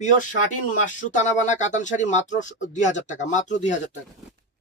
Pure satin Mashru তানাবানা কাতান শাড়ি মাত্র 2000 টাকা, মাত্র 2000 টাকা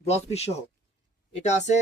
ব্লাউজ পিস সহ। এটা আছে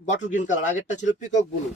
বটল গ্রিন কালার, আগেরটা ছিল পিকক ব্লু।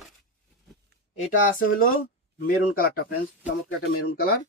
এটা আছে হলো মেরুন কালারটা ফ্রেন্ডস, চমৎকার একটা মেরুন কালার,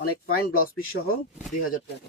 অনেক ফাইন ব্লাউজ পিস সহ 2000 টাকা।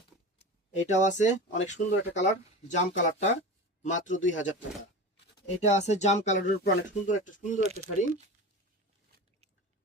এটাও আছে অনেক সুন্দর একটা কালার, জাম কালারটা মাত্র 2000 টাকা। এটা আছে জাম কালারের উপর অনেক সুন্দর একটা শাড়ি,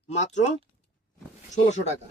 মাত্র 1600 টাকা।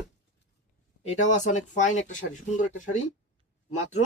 এটাও আছে অনেক ফাইন একটা শাড়ি, সুন্দর একটা শাড়ি, মাত্র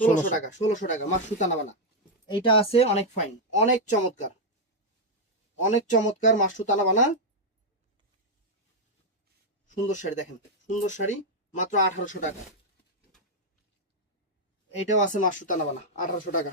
1600 টাকা। 1600 টাকা মাশরু তানাবানা। এইটা আছে অনেক ফাইন, অনেক চমৎকার, অনেক চমৎকার মাশরু তানাবানা সুন্দর শাড়ি, দেখেন সুন্দর শাড়ি, মাত্র 1800 টাকা। এইটাও আছে মাশরু তানাবানা 1800 টাকা,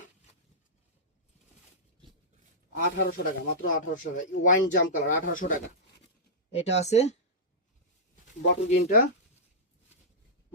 1800 টাকা, মাত্র 1800 টাকা। ওয়াইন জাম কালার 1800 টাকা। এটা আছে বটল গ্রিনটা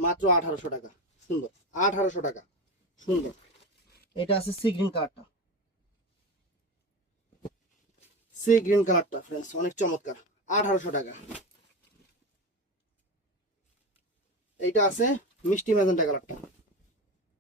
মাত্র 1800 টাকা, সুন্দর 1800 টাকা, সুন্দর। এটা আছে সি গ্রিন কালারটা, সি গ্রিন কালারটা ফ্রেন্ডস অনেক চমৎকার, 1800 টাকা। এইটা আছে মিষ্টি ম্যাজেন্টা কালারটা,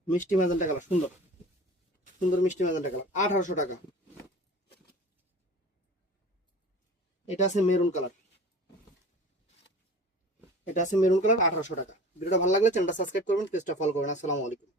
মিষ্টি ম্যাজেন্টা কালার, সুন্দর সুন্দর মিষ্টি ম্যাজেন্টা কালার, 1800 টাকা। এটা আছে মেরুন কালার, এটা আছে মেরুন কালার, 1800 টাকা। ভিডিওটা ভালো লাগলে চ্যানেলটা সাবস্ক্রাইব করবেন, পেজটা ফলো করবেন। আসসালামু আলাইকুম।